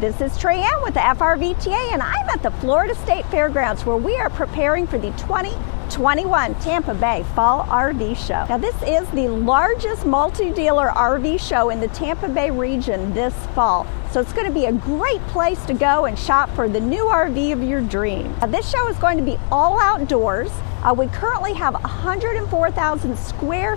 This is Trayanne with the FRVTA, and I'm at the Florida State Fairgrounds where we are preparing for the 2021 Tampa Bay Fall RV Show. Now, this is the largest multi-dealer RV show in the Tampa Bay region this fall. So it's going to be a great place to go and shop for the new RV of your dreams. This show is going to be all outdoors. We currently have 104,000 square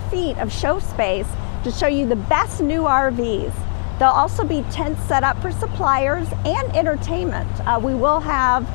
feet of show space to show you the best new RVs. There'll also be tents set up for suppliers and entertainment. We will have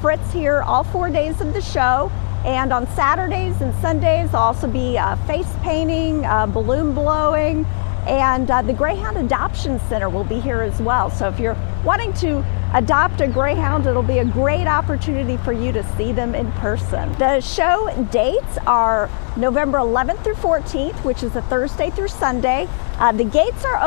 Fritz here all 4 days of the show, and on Saturdays and Sundays there'll also be face painting, balloon blowing, and the Greyhound Adoption Center will be here as well. So if you're wanting to adopt a Greyhound, it'll be a great opportunity for you to see them in person. The show dates are November 11th through 14th, which is a Thursday through Sunday. The gates are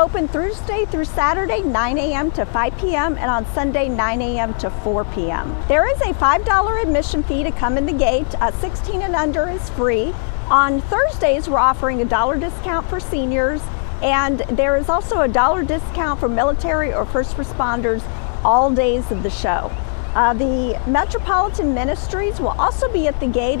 open Thursday through Saturday, 9 a.m. to 5 p.m. and on Sunday, 9 a.m. to 4 p.m. There is a $5 admission fee to come in the gate. 16 and under is free. On Thursdays, we're offering a $1 discount for seniors, and there is also a $1 discount for military or first responders all days of the show. The Metropolitan Ministries will also be at the gate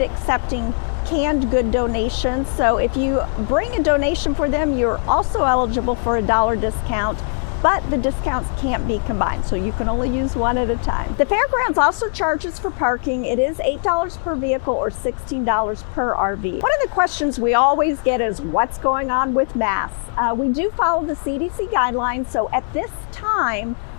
accepting canned good donations. So if you bring a donation for them, you're also eligible for a $1 discount, but the discounts can't be combined, so you can only use one at a time. The fairgrounds also charges for parking. It is $8 per vehicle or $16 per RV. One of the questions we always get is what's going on with masks? We do follow the CDC guidelines, so at this time,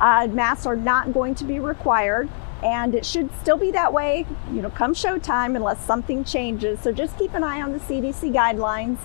masks are not going to be required, and it should still be that way, come showtime unless something changes. So just keep an eye on the CDC guidelines.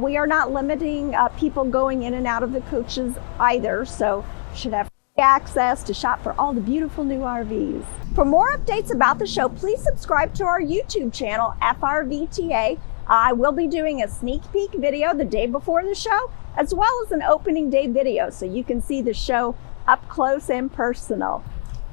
We are not limiting people going in and out of the coaches either, so you should have free access to shop for all the beautiful new RVs. For more updates about the show, please subscribe to our YouTube channel, FRVTA. I will be doing a sneak peek video the day before the show, as well as an opening day video, so you can see the show up close and personal.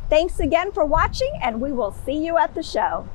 Thanks again for watching, and we will see you at the show.